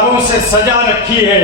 हवाओं से सजा रखी है,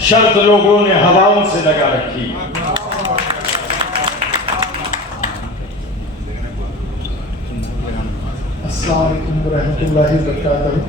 शर्त लोगों ने हवाओं से लगा रखी। अस्सलाम वालेकुम रहमतुल्लाहि व बरकातहू।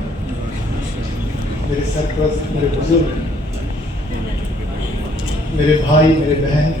मेरे सरप्रस्त, मेरे बुजुर्ग, मेरे भाई, मेरे बहन,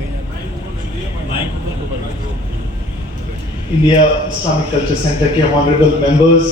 इंडिया इस्लामिक कल्चर सेंटर के ऑनरेबल मेंबर्स,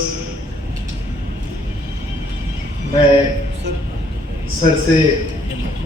मैं सर से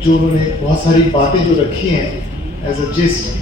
जो उन्होंने बहुत सारी बातें जो रखी हैं एज अ जिस्ट,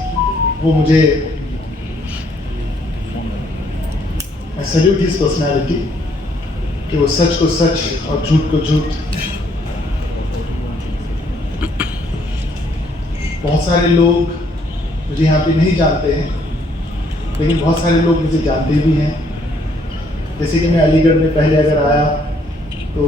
वो मुझे I salute his personality कि वो सच को सच और झूठ को झूठ। बहुत सारे लोग मुझे यहाँ पे नहीं जानते हैं, लेकिन बहुत सारे लोग मुझे जानते भी हैं। जैसे कि मैं अलीगढ़ में पहले अगर आया तो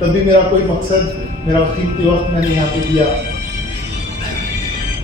तभी मेरा कोई मकसद, मेरा कीमती वक्त मैंने यहाँ पे दिया।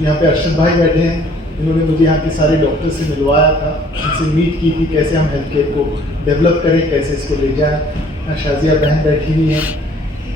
यहाँ पे अरशद भाई बैठे हैं, इन्होंने मुझे यहाँ के सारे डॉक्टर से मिलवाया था, उनसे मीट की थी कैसे हम हेल्थ केयर को डेवलप करें, कैसे इसको ले जाएं। यहाँ शाजिया बहन बैठी हुई हैं,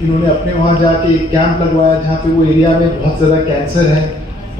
इन्होंने अपने वहाँ जाके एक कैंप लगवाया जहाँ पे वो एरिया में बहुत ज़्यादा कैंसर है,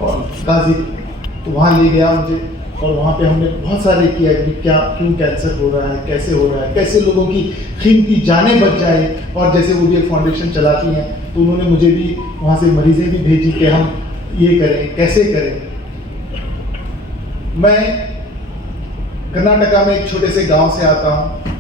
और गाजी तो वहाँ ले गया मुझे, और वहाँ पे हमने बहुत सारे किया कि क्या क्यों कैंसर हो रहा है, कैसे हो रहा है, कैसे लोगों की कीमती जानें बच जाए। और जैसे वो भी एक फाउंडेशन चलाती हैं, तो उन्होंने मुझे भी वहाँ से मरीज़ें भी भेजी कि हम ये करें, कैसे करें। मैं कर्नाटका में एक छोटे से गांव से आता हूँ,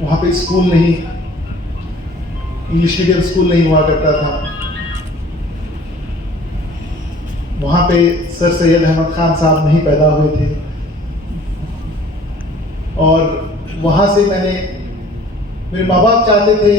वहाँ पे स्कूल नहीं, इंग्लिश मीडियम स्कूल नहीं हुआ करता था। वहाँ पे सर सैयद अहमद खान साहब नहीं पैदा हुए थे, और वहाँ से मेरे माँ बाप चाहते थे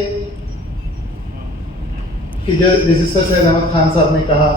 कि जैसे सर सैयद अहमद खान साहब ने कहा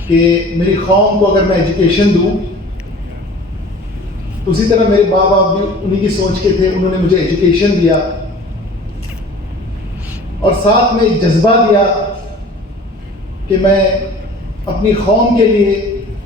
कि मेरी कौम को अगर मैं एजुकेशन दूं, तो उसी तरह मेरे माँ बाप भी उन्हीं की सोच के थे, उन्होंने मुझे एजुकेशन दिया और साथ में एक जज्बा दिया कि मैं अपनी कौम के लिए,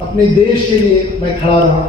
अपने देश के लिए मैं खड़ा रहूं।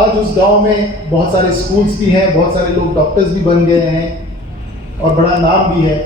आज उस गांव में बहुत सारे स्कूल्स भी हैं, बहुत सारे लोग डॉक्टर्स भी बन गए हैं और बड़ा नाम भी है।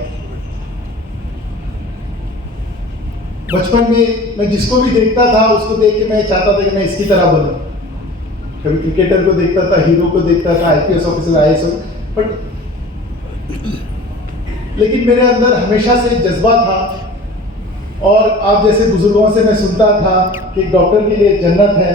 बचपन में मैं जिसको भी देखता था, उसको देख के मैं चाहता था कि मैं इसकी तरह बनूं। कभी क्रिकेटर को देखता था, हीरो को देखता था, आईपीएस ऑफिसर, आईएएस, बट लेकिन मेरे अंदर हमेशा से जज्बा था। और आप जैसे बुजुर्गों से मैं सुनता था कि एक डॉक्टर के लिए जन्नत है,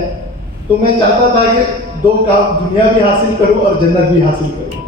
तो मैं चाहता था कि दो काम, दुनिया भी हासिल करूं और जन्नत भी हासिल करूं।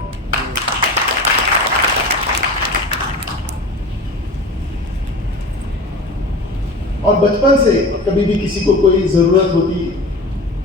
और बचपन से कभी भी किसी को कोई ज़रूरत होती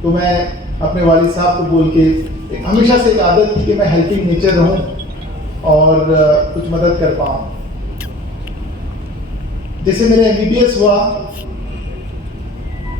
तो मैं अपने वालिद साहब को बोल के, हमेशा से एक आदत थी कि मैं हेल्पिंग नेचर रहूं और कुछ मदद कर पाऊँ। जैसे मेरे एमबीबीएस हुआ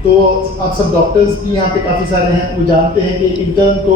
तो आप सब डॉक्टर्स भी यहाँ पे काफ़ी सारे हैं, वो जानते हैं कि इंटर्न को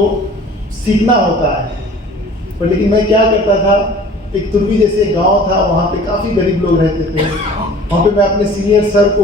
सीखना होता है। पर लेकिन मैं क्या करता था, एक तुर्वी जैसे गांव था, वहाँ पे काफ़ी गरीब लोग रहते थे। वहाँ पे मैं अपने सीनियर सर को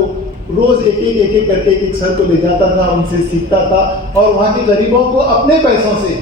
रोज़ एक एक करके एक सर को ले जाता था, उनसे सीखता था और वहाँ के गरीबों को अपने पैसों से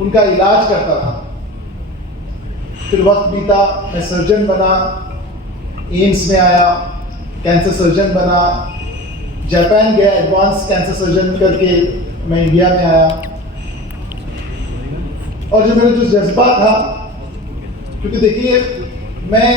उनका इलाज करता था। फिर वक्त बीता, मैं सर्जन बना, एम्स में आया, कैंसर सर्जन बना, जापान गया, एडवांस कैंसर सर्जन करके मैं इंडिया में आया। और जो मेरा जो जज्बा था, क्योंकि देखिए मैं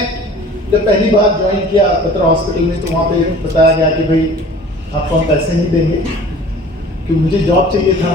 जब पहली बार ज्वाइन किया कतरा हॉस्पिटल में, तो वहाँ पे बताया गया कि भाई आपको हम पैसे नहीं देंगे, क्योंकि मुझे जॉब चाहिए था।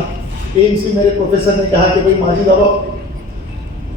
एम्स में मेरे प्रोफेसर ने कहा कि भाई माजिद अब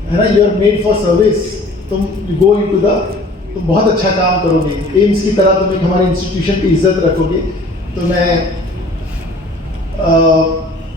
है ना, you are made for service, तुम गो इनटू द, तुम बहुत अच्छा काम करोगे, एम्स की तरह तुम एक हमारे इंस्टीट्यूशन की इज्जत रखोगे। तो मैं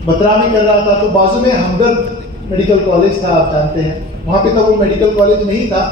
बतरा में कर रहा था, तो बाजू में हमदर्द मेडिकल कॉलेज था, आप जानते हैं। वहाँ पे तो वो मेडिकल कॉलेज नहीं था,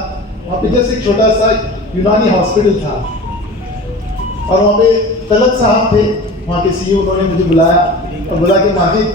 वहाँ पे जैसे एक छोटा सा यूनानी हॉस्पिटल था, और वहाँ पे तलत साहब थे, वहाँ के सीईओ, उन्होंने मुझे बुलाया और बोला कि माजिद,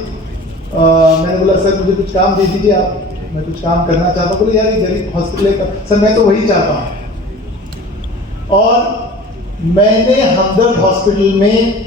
मैंने बोला सर मुझे कुछ काम दे दीजिए आप, मैं कुछ काम करना चाहता हूँ। बोले यार ये गरीब हॉस्पिटल है। सर मैं तो वही चाहता हूँ। और मैंने हमदर्द हॉस्पिटल में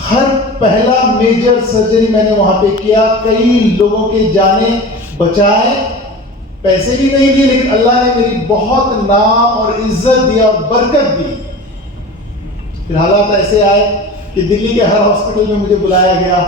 हर पहला मेजर सर्जरी मैंने वहाँ पे किया, कई लोगों के जाने बचाए, पैसे भी नहीं दिए, लेकिन अल्लाह ने मेरी बहुत नाम और इज्जत दिया और बरकत दी। फिर हालात ऐसे आए कि दिल्ली के हर हॉस्पिटल में मुझे बुलाया गया,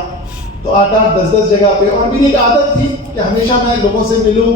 तो 8-8, 10-10 जगह पे। और मेरी एक आदत थी कि हमेशा मैं लोगों से मिलूं,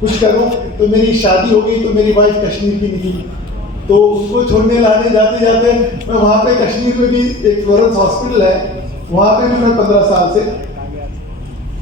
कुछ करूं। तो मेरी शादी हो गई, तो मेरी वाइफ कश्मीर की निकली, तो उनको छोड़ने लाने जाते जाते मैं वहाँ पे कश्मीर में भी एक फ्लोरेंस हॉस्पिटल है, वहाँ पे भी मैं 15 साल से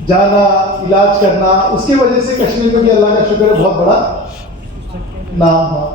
जाना, इलाज करना। उसके वजह से कश्मीर में भी अल्लाह का शुक्र है बहुत बड़ा नाम हुआ।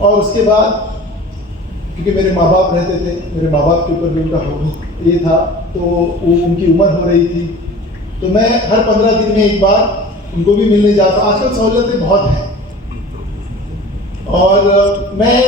और उसके बाद क्योंकि मेरे माँ बाप रहते थे, मेरे माँ बाप के ऊपर भी उनका हुक्म ये था, तो वो उनकी उम्र हो रही थी, तो मैं हर 15 दिन में एक बार उनको भी मिलने जाता। आजकल सहूलतें बहुत हैं, और मैं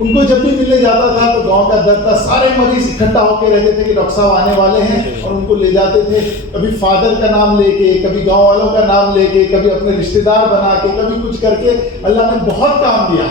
उनको जब भी मिलने जाता था तो गांव का दर्द था, सारे मरीज इकट्ठा होकर रहते थे कि डॉक्टर साहब आने वाले हैं, और उनको ले जाते थे। कभी फादर का नाम लेके, कभी गांव वालों का नाम लेके, कभी अपने रिश्तेदार बना के, कभी कुछ करके अल्लाह ने बहुत काम दिया।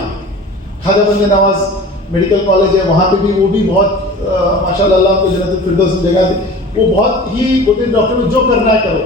ख्वाजा बंदे नवाज मेडिकल कॉलेज है, वहाँ पे भी वो भी बहुत माशाल्लाह अल्लाह को जन्नतुल फिरदौस में जगह दी। वो बहुत ही बोलते डॉक्टर में जो करना है करो,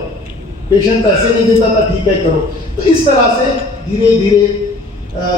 पेशेंट पैसे नहीं देता था, ठीक है करो। तो इस तरह से धीरे धीरे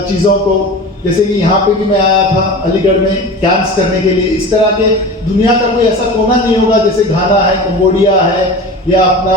चीज़ों को, जैसे कि यहाँ पे भी मैं आया था अलीगढ़ में कैंप्स करने के लिए। इस तरह के दुनिया का कोई ऐसा कोना नहीं होगा, जैसे घाना है, कंबोडिया है, या अपना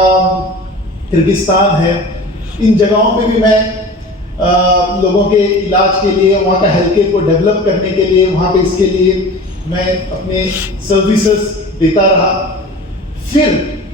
किर्गिस्तान है, इन जगहों पे भी मैं लोगों के इलाज के लिए, वहाँ का हेल्थ केयर को डेवलप करने के लिए, वहाँ पे इसके लिए मैं अपने सर्विसेज देता रहा। फिर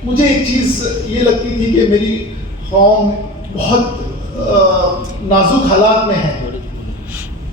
मुझे एक चीज़ ये लगती थी कि मेरी कौम बहुत नाजुक हालात में है,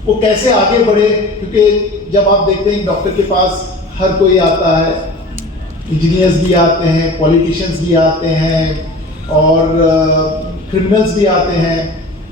वो कैसे आगे बढ़े। क्योंकि जब आप देखते हैं डॉक्टर के पास हर कोई आता है, इंजीनियर्स भी आते हैं, पॉलिटिशियंस भी आते हैं, और क्रिमिनल्स भी आते हैं,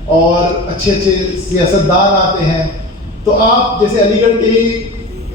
और अच्छे अच्छे सियासतदान आते हैं। तो आप जैसे अलीगढ़ के ही,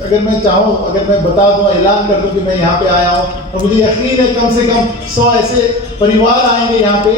अगर मैं चाहूँ, अगर मैं बता दूँ, ऐलान कर दूँ कि मैं यहाँ पे आया हूँ, और मुझे यकीन है कम से कम 100 ऐसे परिवार आएंगे यहाँ पे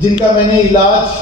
जिनका मैंने इलाज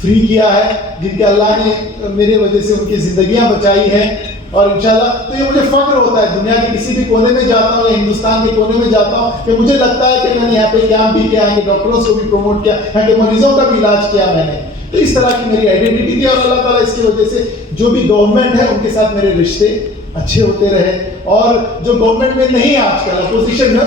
फ्री किया है, जिनके अल्लाह ने मेरे वजह से उनकी ज़िंदगियाँ बचाई हैं। और इंशाल्लाह तो ये मुझे फ़ख्र होता है, दुनिया के किसी भी कोने में जाता हूँ या हिंदुस्तान के कोने में जाता हूँ, कि मुझे लगता है कि मैंने यहाँ पे कैंप भी किया है, डॉक्टरों को भी प्रमोट किया, यहाँ के मरीजों का भी इलाज किया मैंने। तो इस तरह की मेरी आइडेंटिटी थी, और अल्लाह ताला इसकी वजह से जो भी गवर्नमेंट है उनके साथ मेरे रिश्ते अच्छे होते रहे, और जो गवर्नमेंट में नहीं आजकल अपोजिशन में,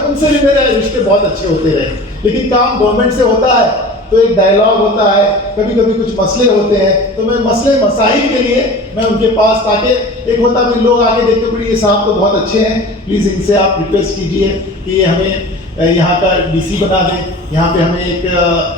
उनसे भी मेरे रिश्ते बहुत अच्छे होते रहे। लेकिन काम गवर्नमेंट से होता है तो एक डायलॉग होता है, कभी कभी कुछ मसले होते हैं, तो मैं मसले मसाइल के लिए मैं उनके पास, ताकि एक होता भी लोग आके देखते पड़े ये साहब तो बहुत अच्छे हैं, प्लीज़ इनसे आप रिक्वेस्ट कीजिए कि ये हमें यहाँ का डीसी बना दें, यहाँ पे हमें एक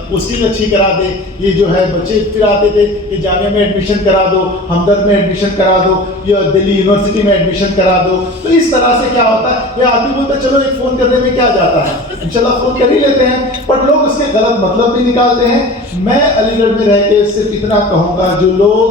पोस्टिंग अच्छी करा दे। ये जो है बच्चे फिर आते थे कि जामिया में एडमिशन करा दो, हमदर्द में एडमिशन करा दो, या दिल्ली यूनिवर्सिटी में एडमिशन करा दो। तो इस तरह से क्या होता है, ये आदमी बोलता चलो एक फ़ोन करने में क्या जाता है, इंशाल्लाह फ़ोन कर ही लेते हैं, पर लोग उसके गलत मतलब भी निकालते हैं। मैं अलीगढ़ में रह के सिर्फ इतना कहूँगा, जो लोग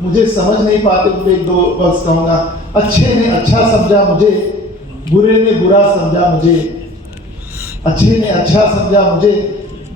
मुझे समझ नहीं पाते उनको एक दो वर्ड्स कहूँगा, अच्छे ने अच्छा समझा मुझे, बुरे ने बुरा समझा मुझे, अच्छे ने अच्छा समझा मुझे,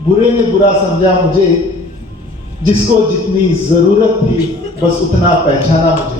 बुरे ने बुरा समझा मुझे, जिसको जितनी जरूरत थी बस उतना पहचाना मुझे।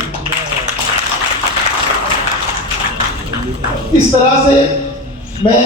इस तरह से मैं,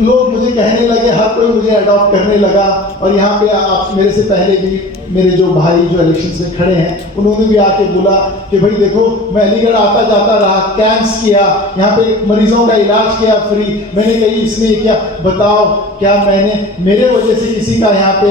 लोग मुझे कहने लगे, हर कोई मुझे अडॉप्ट करने लगा। और यहाँ पे आप मेरे से पहले भी मेरे जो भाई जो इलेक्शंस में खड़े हैं, उन्होंने भी आके बोला कि भाई देखो मैं अलीगढ़ आता जाता रहा, कैंप्स किया, यहाँ पे मरीजों का इलाज किया फ्री, मैंने कही इसमें क्या, बताओ क्या मैंने मेरे वजह से किसी का यहाँ पे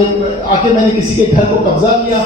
आके मैंने किसी के घर को कब्जा किया,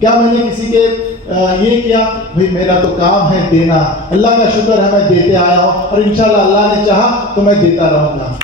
क्या मैंने किसी के ये किया? भाई मेरा तो काम है देना, अल्लाह का शुक्र है मैं देते आया हूँ, और इंशाल्लाह अल्लाह ने चाहा तो मैं देता रहूँगा।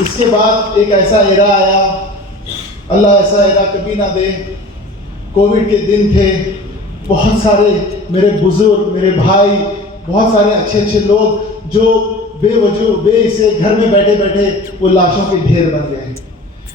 इसके बाद एक ऐसा एरा आया, अल्लाह ऐसा एरा कभी ना दे, कोविड के दिन थे, बहुत सारे मेरे बुजुर्ग, मेरे भाई, बहुत सारे अच्छे अच्छे लोग जो बेवजह बेइसे घर में बैठे बैठे वो लाशों के ढेर बन गए।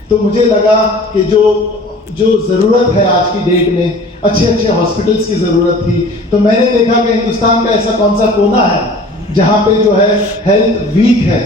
तो मुझे लगा कि जो ज़रूरत है आज की डेट में, अच्छे अच्छे हॉस्पिटल्स की ज़रूरत थी। तो मैंने देखा कि हिंदुस्तान का ऐसा कौन सा कोना है जहाँ पे जो है हेल्थ वीक है,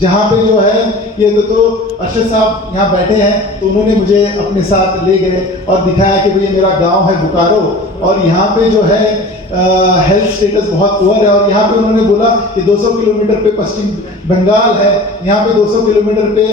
जहाँ पे जो है ये तो अरशद साहब यहाँ बैठे हैं, तो उन्होंने मुझे अपने साथ ले गए और दिखाया कि भाई मेरा गांव है बोकारो, और यहाँ पे जो है हेल्थ स्टेटस बहुत पुअर है, और यहाँ पे उन्होंने बोला कि 200 किलोमीटर पे पश्चिम बंगाल है, यहाँ पे 200 किलोमीटर पे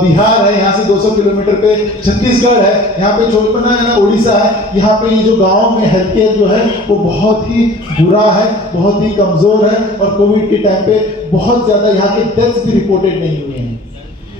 बिहार है, यहाँ से 200 किलोमीटर पे छत्तीसगढ़ है, यहाँ पे छोटपना है ना उड़ीसा है। यहाँ पे ये जो गाँव में हेल्थ केयर जो है वो बहुत ही बुरा है, बहुत ही कमज़ोर है, और कोविड के टाइम पे बहुत ज़्यादा यहाँ के डेथ्स भी रिपोर्टेड नहीं हुए हैं।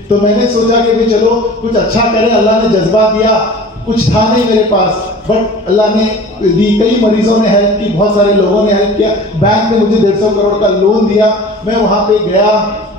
तो मैंने सोचा कि भाई चलो कुछ अच्छा करें, अल्लाह ने जज्बा दिया, कुछ था नहीं मेरे पास, बट अल्लाह ने दी, कई मरीजों ने हेल्प की, बहुत सारे लोगों ने हेल्प किया, बैंक ने मुझे 150 करोड़ का लोन दिया। मैं वहाँ पे गया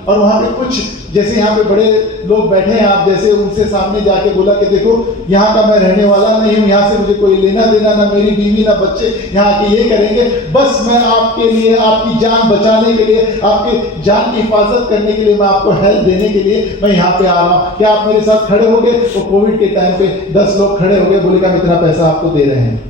और वहाँ पे कुछ जैसे यहाँ पे बड़े लोग बैठे हैं आप जैसे, उनसे सामने जाके बोला कि देखो यहाँ का मैं रहने वाला नहीं हूँ, यहाँ से मुझे कोई लेना देना ना, मेरी बीवी ना बच्चे यहाँ के ये करेंगे, बस मैं आपके लिए, आपकी जान बचाने के लिए, आपके जान की हिफाजत करने के लिए, मैं आपको हेल्प देने के लिए मैं यहाँ पे आ रहा हूँ, क्या आप मेरे साथ खड़े हो गए? तो कोविड के टाइम पे 10 लोग खड़े हो गए, बोले कि हम इतना पैसा आपको दे रहे हैं।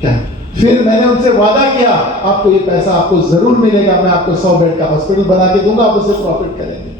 क्या? फिर मैंने उनसे वादा किया, आपको ये पैसा आपको जरूर मिलेगा, मैं आपको 100 बेड का हॉस्पिटल बना के दूंगा, आप उससे प्रॉफिट करेंगे।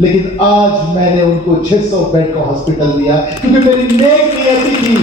लेकिन आज मैंने उनको 600 बेड का हॉस्पिटल दिया, क्योंकि मेरी नेक नियति थी।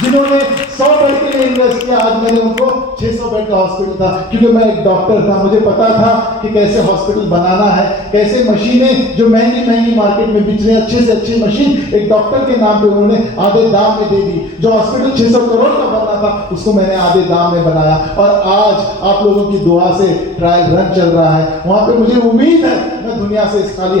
जिन्होंने 100 बेड के लिए इन्वेस्ट किया, आज मैंने उनको 600 बेड का हॉस्पिटल था, क्योंकि मैं एक डॉक्टर था, मुझे पता था कि कैसे हॉस्पिटल बनाना है, कैसे मशीनें जो महंगी महंगी मार्केट में बिक रही है, अच्छे से अच्छी मशीन एक डॉक्टर के नाम पे उन्होंने आधे दाम में दे दी। जो हॉस्पिटल 600 करोड़ का बनना था, उसको मैंने आधे दाम में बनाया, और आज आप लोगों की दुआ से ट्रायल रन चल रहा है। वहां पे मुझे उम्मीद है मैं दुनिया से इस खाली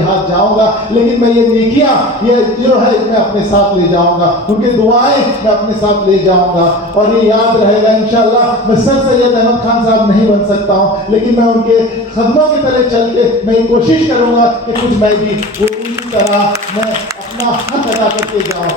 हाथ जाऊंगा, लेकिन मैं ये नेकियां, ये जो है मैं अपने साथ ले जाऊंगा, उनके दुआएं मैं अपने साथ ले जाऊंगा, और ये याद रहेगा इंशाअल्लाह। मैं सर सैयद अहमद खान साहब नहीं बन सकता हूं, लेकिन मैं उनके कदमों की तरह चल के मैं ये कोशिश करूंगा कि कुछ मैं भी वो उनकी तरह मैं अपना हक अदा करके जाऊं।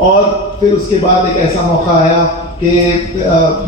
और फिर उसके बाद एक ऐसा मौका आया कि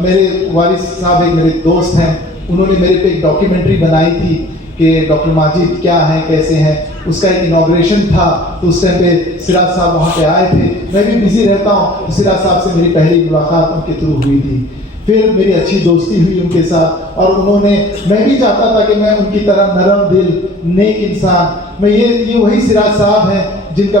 मेरे वारिस साहब एक मेरे दोस्त हैं, उन्होंने मेरे पे एक डॉक्यूमेंट्री बनाई थी कि डॉक्टर माजिद क्या हैं, कैसे हैं, उसका एक इनॉग्रेशन था। तो उस टाइम पे सिराज साहब वहाँ पे आए थे, मैं भी बिजी रहता हूँ, तो सिराज साहब से मेरी पहली मुलाकात उनके थ्रू हुई थी। फिर मेरी अच्छी दोस्ती हुई उनके साथ, और उन्होंने, मैं भी चाहता था कि मैं उनकी तरह नरम दिल, नेक इंसान, मैं ये वही सिराज साहब हैं जिनका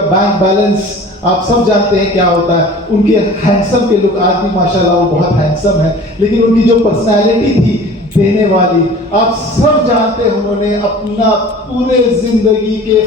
बैंक बैलेंस आप सब जानते हैं क्या होता है। उनके हैंडसम के लुक, आज भी माशाल्लाह वो बहुत हैंडसम है, लेकिन उनकी जो पर्सनैलिटी थी देने वाली, आप सब जानते हैं, उन्होंने अपना पूरे जिंदगी के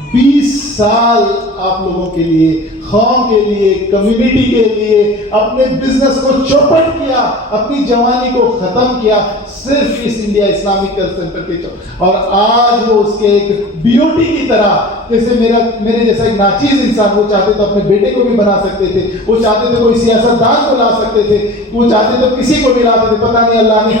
20 साल आप लोगों के लिए, कौम के लिए, कम्युनिटी के लिए अपने बिजनेस को चौपट किया, अपनी जवानी को खत्म किया, सिर्फ इस इंडिया इस्लामिक सेंटर के और आज वो उसके एक ब्यूटी की तरह, जैसे मेरे जैसा एक नाचीज इंसान, वो चाहते तो अपने बेटे को भी बना सकते थे, वो चाहते थे कोई सियासतदान को ला सकते थे, वो चाहते तो किसी को भी लाते थे। पता नहीं अल्लाह ने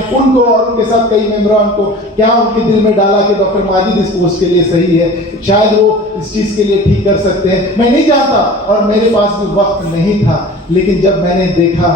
उनको और उनके साथ कई मेंबरान को क्या उनके दिल में डाला कि डॉक्टर माजिद इस पोस्ट के लिए सही है, शायद वो इस चीज के लिए ठीक कर सकते हैं, मैं नहीं जानता, और मेरे पास भी वक्त नहीं था। लेकिन जब मैंने देखा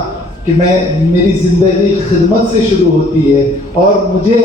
कि मेरी जिंदगी खिदमत से शुरू होती है, और मुझे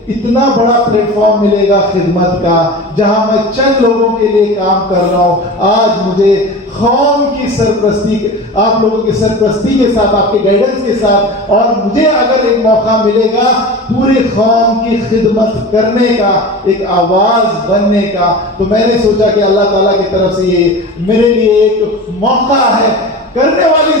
इतना बड़ा प्लेटफॉर्म मिलेगा खिदमत का, जहां मैं चंद लोगों के लिए काम कर रहा हूं। आज मुझे कौम की सरपरस्ती, आप लोगों की सरपरस्ती के साथ, आपके गाइडेंस के साथ, और मुझे अगर एक मौका मिलेगा पूरे कौम की खिदमत करने का, एक आवाज बनने का, तो मैंने सोचा कि अल्लाह ताला की तरफ से ये मेरे लिए एक मौका है। करने वाली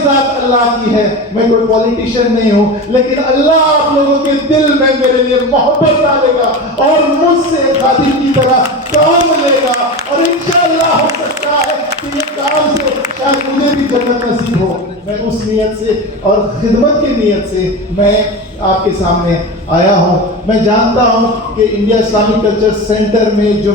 जात अल्लाह की है, मैं कोई पॉलिटिशियन नहीं हूं, लेकिन अल्लाह आप लोगों के दिल में मेरे लिए मोहब्बत डालेगा और मुझसे खादिम की तरह काम लेगा, और इंशाअल्लाह हो सकता है कि ये काम से शायद मुझे भी जन्नत नसीब हो। मैं उस नियत से और खिदमत की नियत से मैं आपके सामने आया हूं। मैं जानता हूं कि इंडिया इस्लामिक कल्चर सेंटर में जो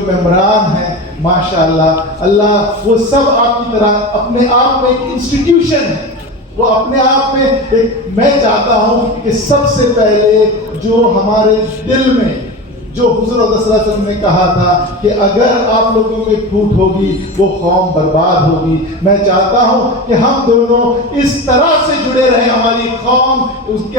मेंबरान हैं, माशाअल्लाह, अल्लाह, वो सब आपकी तरह अपने आप में एक इंस्टीट्यूशन है, वो अपने आप में एक, मैं चाहता हूं कि सबसे पहले जो हमारे दिल में, जो हुज़ूर सल्लल्लाहु अलैहि वसल्लम ने कहा था कि अगर आप लोगों में फूट होगी वो कौम बर्बाद होगी, मैं चाहता हूं कि हम दोनों इस तरह से जुड़े रहे, हमारी कौम, उसके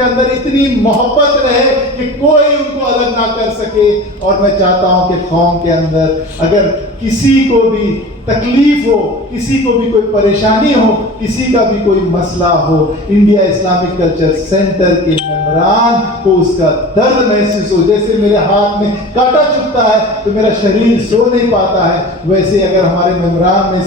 अंदर इतनी मोहब्बत रहे कि कोई उनको अलग ना कर सके। और मैं चाहता हूं कि कौम के अंदर अगर किसी को भी तकलीफ हो, किसी को भी कोई परेशानी हो, किसी का भी कोई मसला हो, इंडिया इस्लामिक कल्चर सेंटर के मेंबरान को उसका दर्द महसूस हो। जैसे मेरे हाथ में कांटा चुभता है तो मेरा शरीर सो नहीं पाता है, वैसे अगर हमारे मेंबरान में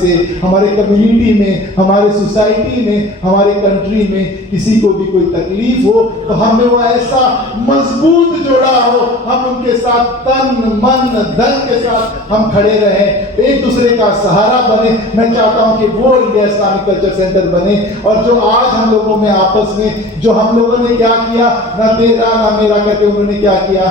से, हमारे कम्युनिटी में, हमारे सोसाइटी में, हमारे कंट्री में किसी को भी कोई तकलीफ हो तो हमें वो ऐसा मजबूत जोड़ा हो, हम उनके साथ तन मन धन के साथ हम खड़े रहें, एक दूसरे का सहारा बने। मैं चाहता हूं कि वो इंडिया इस्लामिक कल्चर सेंटर बने। और जो आज हम लोगों में आपस में जो हम लोगों ने क्या किया, ना तेरा ना मेरा करके उन्होंने क्या किया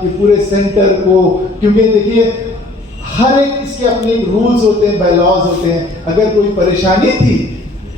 कि पूरे सेंटर को, क्योंकि देखिए हर एक इसके अपने रूल्स होते हैं, बायलॉज होते हैं। अगर कोई परेशानी थी,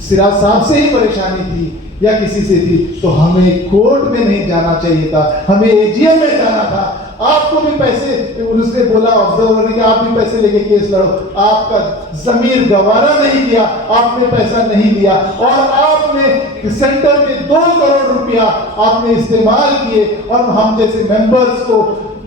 सिराज साहब से ही परेशानी थी या किसी से थी, तो हमें कोर्ट में नहीं जाना चाहिए था, हमें एजीएम में जाना था। आपको भी पैसे, उसने बोला ऑब्जर्वर ने कि आप भी पैसे लेके केस लड़ो, आपका जमीर गवारा नहीं किया, आपने पैसा नहीं दिया और आपने सेंटर के 2 करोड़ रुपया आपने इस्तेमाल किए। और हम जैसे मेंबर्स को,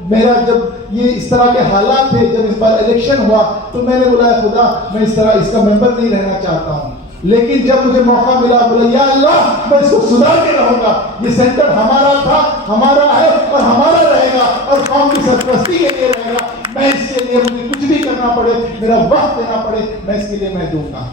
मेरा जब ये इस तरह के हालात थे, जब इस बार इलेक्शन हुआ तो मैंने बोला खुदा मैं इस तरह इसका मेंबर नहीं रहना चाहता हूँ, लेकिन जब मुझे मौका मिला बोला या अल्लाह मैं इसको सुधार के रहूंगा, ये सेंटर हमारा था, हमारा है और हमारा रहेगा और कौम की सरपरस्ती के लिए रहेगा। मैं इसके लिए मुझे कुछ भी करना पड़े, मेरा वक्त देना पड़े, मैं इसके लिए मैं दूंगा।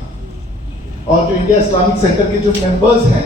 और जो इंडिया इस्लामिक सेंटर के जो मेंबर्स हैं,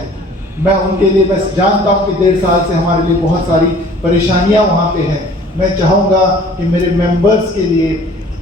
मैं उनके लिए मैं जानता हूँ कि 1.5 साल से हमारे लिए बहुत सारी परेशानियां वहाँ पे हैं। मैं चाहूँगा कि मेरे मेंबर्स के लिए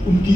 उनकी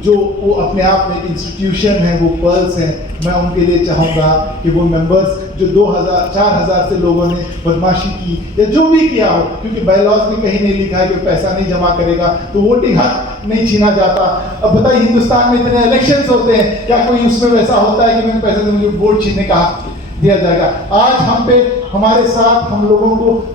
जो वो अपने आप में एक इंस्टीट्यूशन है, वो पर्ल्स है, मैं उनके लिए चाहूँगा कि वो मेंबर्स जो 2000-4000 से लोगों ने बदमाशी की या जो भी किया हो, क्योंकि बायलॉज में कहीं नहीं लिखा है कि पैसा नहीं जमा करेगा तो वोटिंग हक नहीं छीना जाता। अब बताइए हिंदुस्तान में इतने इलेक्शंस होते हैं, क्या कोई उसमें वैसा होता है कि मैं पैसे दूँ मुझे वोट छीनने का हक दिया जाएगा? आज हम पे हमारे साथ हम लोगों को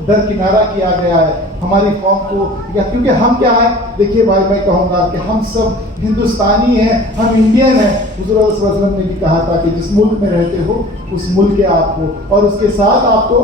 दरकिनारा किया गया है, हमारी कौम को, क्योंकि हम क्या है, देखिए भाई मैं कहूँगा कि हम सब हिंदुस्तानी हैं, हम इंडियन हैं। हुज़ूर सल्लल्लाहु अलैहि वसल्लम ने भी कहा था कि जिस मुल्क में रहते हो उस मुल्क के आप हो और उसके साथ आपको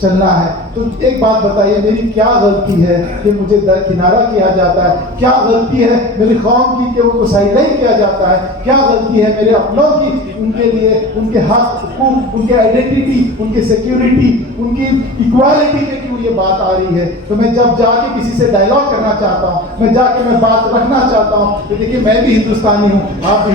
चलना है। तो एक बात बताइए, मेरी क्या गलती है कि मुझे दरकिनारा किया जाता है? क्या गलती है मेरी कौम की कि उनको साइडलाइन किया जाता है? क्या गलती है मेरे अपनों की, उनके लिए उनके हक, हुकूक, उनके आइडेंटिटी, उनके सिक्योरिटी, उनकी इक्वालिटी में क्यों ये बात आ रही है? तो मैं जब जाके किसी से डायलॉग करना चाहता हूँ, मैं जाके मैं बात रखना चाहता हूँ कि देखिए मैं भी हिंदुस्तानी हूँ, आप भी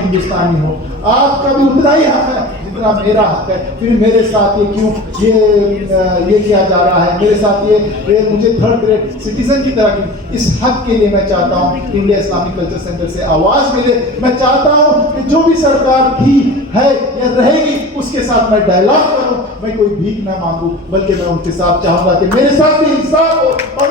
हिंदुस्तानी हो, आपका भी उतना ही हक है जितना मेरा हक है, फिर मेरे साथ ये क्यों ये किया जा रहा है, मेरे साथ ये मुझे थर्ड ग्रेड सिटीजन की तरह क्यों? इस हक के लिए मैं चाहता हूँ कि इंडिया इस्लामिक कल्चर सेंटर से आवाज मिले। मैं चाहता हूँ कि जो भी सरकार थी, है या रहेगी, उसके साथ मैं डायलॉग करूँ, मैं कोई भीख ना मांगू, बल्कि मैं उनके साथ चाहूँगा कि मेरे साथ भी इंसाफ हो और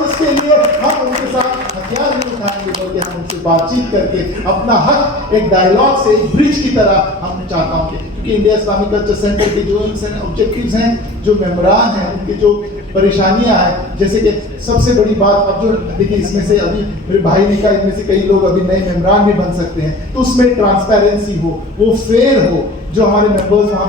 उसके लिए हम उनके साथ हथियार नहीं उठाएंगे, बल्कि हम उनसे बातचीत करके अपना हक एक डायलॉग से, एक ब्रिज की तरह हम चाहता हूँ कि इंडिया इस्लामिक कल्चर सेंटर के जो ऑब्जेक्टिव्स हैं, जो मेंबरान हैं, उनकी जो परेशानियां हैं, जैसे कि सबसे बड़ी बात, अब जो देखिए इसमें से अभी मेरे भाई ने कहा इनमें से कई लोग अभी नए मेंबरान भी बन सकते हैं, तो उसमें ट्रांसपेरेंसी हो, वो फेयर हो, जो हमारे मेंबर्स वहाँ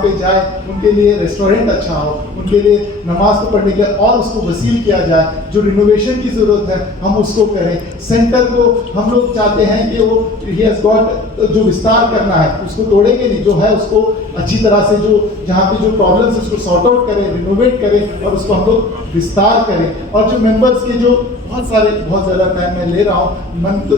पे जाए उनके लिए रेस्टोरेंट अच्छा हो, उनके लिए नमाज को पढ़ने के और उसको वसील किया जाए, जो रिनोवेशन की ज़रूरत है हम उसको करें। सेंटर को हम लोग चाहते हैं कि वो ही हैज़ गॉट, जो विस्तार करना है उसको तोड़ेंगे नहीं, जो है उसको अच्छी तरह से, जो जहाँ पे जो प्रॉब्लम्स उसको सॉर्ट आउट करें, रिनोवेट करें और उसको हम लोग विस्तार करें। और जो मेंबर्स के जो बहुत ज़्यादा टाइम मैं ले रहा हूँ, मन तो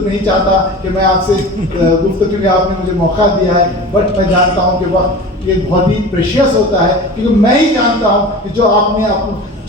नहीं चाहता कि मैं आपसे गुफ्तगू में आपने मुझे मौका दिया है, बट मैं जानता हूँ कि वक्त ये बहुत ही प्रेशियस होता है, क्योंकि मैं ही जानता हूँ कि जो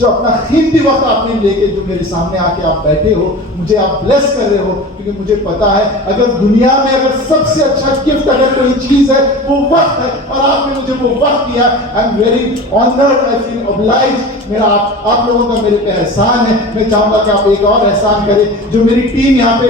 अपना कीमती वक्त आपने लेके जो मेरे सामने आके आप बैठे हो, मुझे आप ब्लेस कर रहे हो, क्योंकि मुझे पता है अगर दुनिया में अगर सबसे अच्छा गिफ्ट अगर कोई चीज़ है वो वक्त है, और आपने मुझे वो वक्त दिया। I am very honoured, I feel obliged. मेरा आप लोगों का मेरे पे एहसान है। मैं चाहूँगा कि आप एक और एहसान करें, जो मेरी टीम यहाँ पे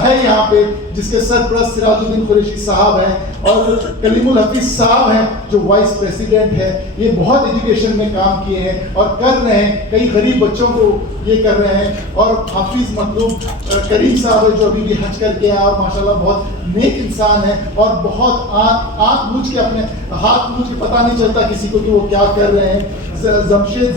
है, यहाँ पे जिसके सरपरस्त सिराजुद्दीन कुरैशी साहब हैं और कलीमुल हफीज साहब हैं जो वाइस प्रेसिडेंट है। ये बहुत एजुकेशन में काम किए हैं और कर रहे हैं, कई गरीब बच्चों को ये कर रहे हैं। और हाफिज मतलूब करीम साहब है जो अभी भी हज करके आए और माशाल्लाह बहुत नेक इंसान है और बहुत आँख मूझ के, अपने हाथ मूझ के, पता नहीं चलता किसी को कि वो क्या कर रहे हैं। जमशेद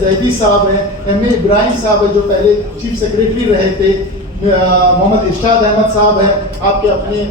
जैदी साहब हैं, एम.ए. इब्राहिम साहब है जो पहले चीफ सेक्रेटरी रहे थे, मोहम्मद इरशाद अहमद साहब हैं आपके अपने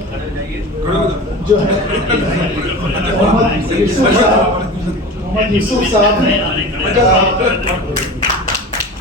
जो है मोहम्मद यूसुफ साहब हैं। अगर आप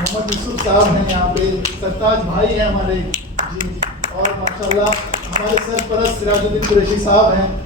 मोहम्मद यूसुफ साहब हैं यहाँ पे, सरताज भाई हैं हमारे जी, और माशाल्लाह हमारे सरपरस्त सिराजुद्दीन कुरैशी साहब हैं।